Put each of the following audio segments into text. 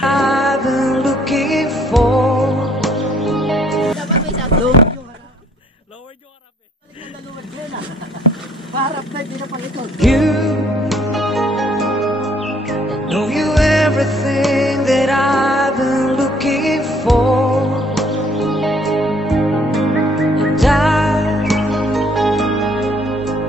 I've been looking for. Dapat may sabi. Lower yung harap eh. Paharap na, hindi na pangitol. You know you everything that I've been looking for. And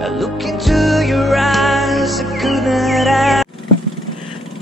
I look into your eyes, I could not ask.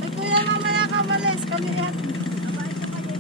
Ay, kuya, mamaya ka malis. Kami yan. Abay ka kayo.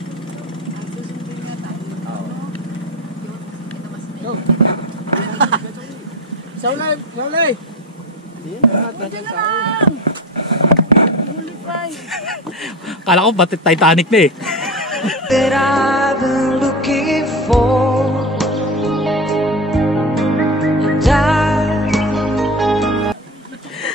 Susundin nga tayo. Saulay! Saulay! Diyan na lang. Huli pa eh. Kala ko ba't Titanic na eh. That I've been looking for.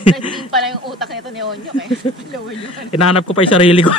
Naging pala yung utak nito ni Onyok eh. Lower nyo. Hinahanap ko pa yung sarili ko.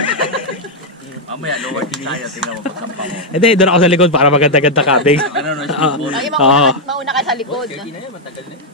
Mamaya, lower din tayo. Tingnan mo pagsampa mo. Hindi, doon ako sa likod para maganda-ganda kabing. Ano, no? Ay, Oo. mauna ka sa likod. Kaya na yan, matagal na yan.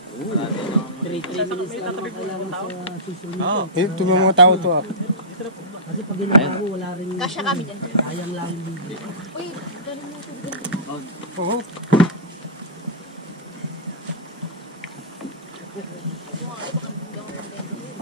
3 minutes lang ako kailangan sa susunod. Oo. Ito mga tao to ah. Kasi pag ginawa mo, wala rin. Kasya kami dyan. Sayang lang yung video. Uy, galing mo ito. Oo.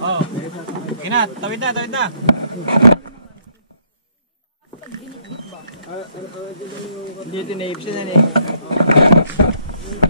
Oh. Ina, tawid na, tawid na. Hindi tinapes na eh.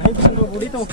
Ay, gusto ko po dito.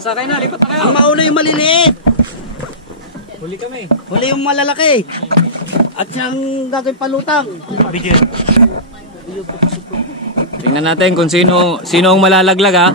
Sakay na, lipat na kayo. Ang mauna yung maliliit. Huli kami. Huli yung malalaki. At siyang gagawin palutang. Bigyan. Tingnan natin kung sino ang malalaglag ha.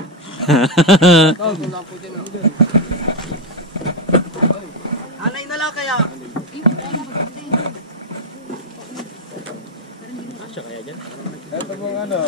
Anay na lang kaya.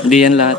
Hindi yan lahat.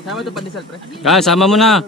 Sama to pandesal, pre. Sama mo na.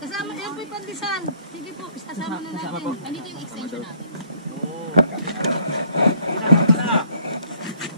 Kasama, yan po yung pandesal. Sige po, kasama na natin. Andito yung extension natin.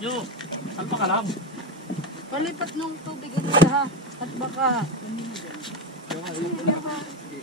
Yo, saan pa ka lang? Palipat nung tubig ano ha. At baka.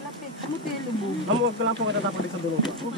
Lapit. Muti lubog. Huwag ka lang po katatapag sa dulo ko.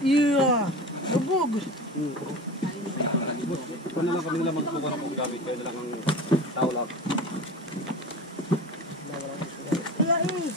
Yeah. Lubog. Kung na lang kami nila magpukuha ng gamit, kaya na lang ang tao lang. Kaya eh.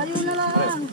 Ayaw na lang. Ayaw na lang.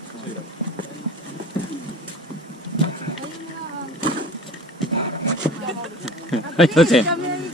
Ito siya. Kami ay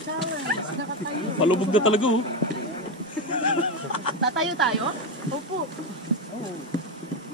challenge. Nakatayo. Palubog na talaga oh. Natayo tayo? Opo.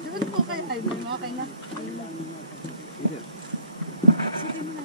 Doon po kayo tayo. Okay na.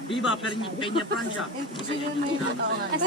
Viva Peña Francia. Sige na yung tao nga. Ay,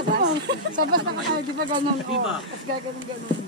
sabas na kayo. Di ba ganun? Viva. Tapos gaganon-ganon.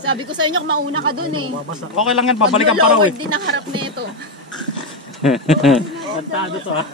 Sabi ko sa inyo, kung mauna ka dun eh. Okay lang yan, babalikan pa raw eh. Mag-lower din ang harap na ito. Gantado to ah.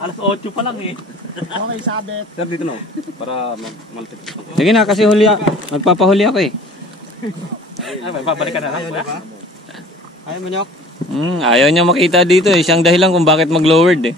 Alas 8 pa lang eh. Okay, sabit. Sir, dito na. Para malapit. Sige na kasi magpapahuli ako eh. Ay, babalikan na lang kuya. Ayaw mo nyok? Ayaw niya makita dito eh. Siyang dahilan kung bakit mag-lowered eh.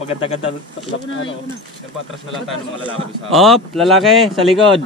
Maganda-ganda. Pero patras na lang tayo ng mga lalaki sa... Op, lalaki sa likod.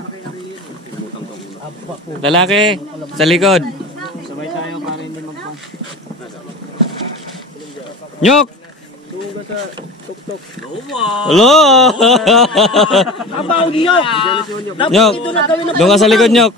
Lalaki sa likod. Sabay tayo para hindi magpang. Nyok! Duga sa tuk-tuk. Hello! Abaw nyok! Nyok! Doon ka sa likod, Nyok.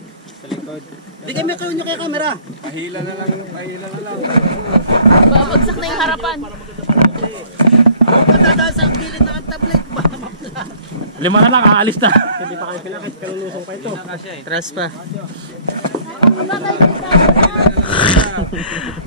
Di kami kayo nyo kaya kamera. Pahila na lang, pahila na lang. Babagsak na yung harapan. Huwag ka dadaan sa gilid ng tablet. 5 na lang, aalis na. Hindi pa kayo pinakit, kalulusong pa ito. Tras pa.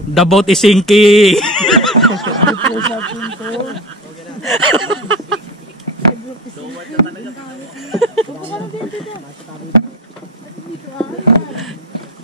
The boat is sinking.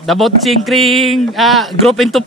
The boat sinking, group into 4.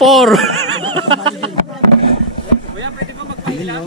Kuya, pwede ba magpahila?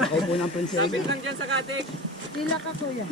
Ako po ng prinsesa. Sabit lang dyan sa katik. Tila ka kuya.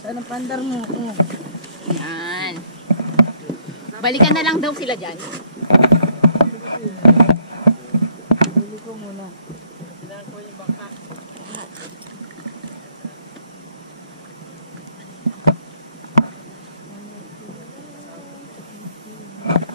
Saan ang pandar mo? Oh. Yan. Balikan na lang daw sila dyan. Bili ko muna.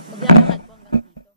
Maglalakad po hanggang dito.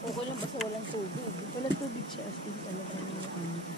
Okay lang basta walang tubig. Walang tubig siya. As in talaga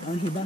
ang hiba.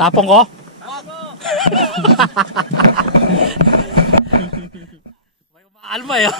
Tapong ko? May umaalma eh.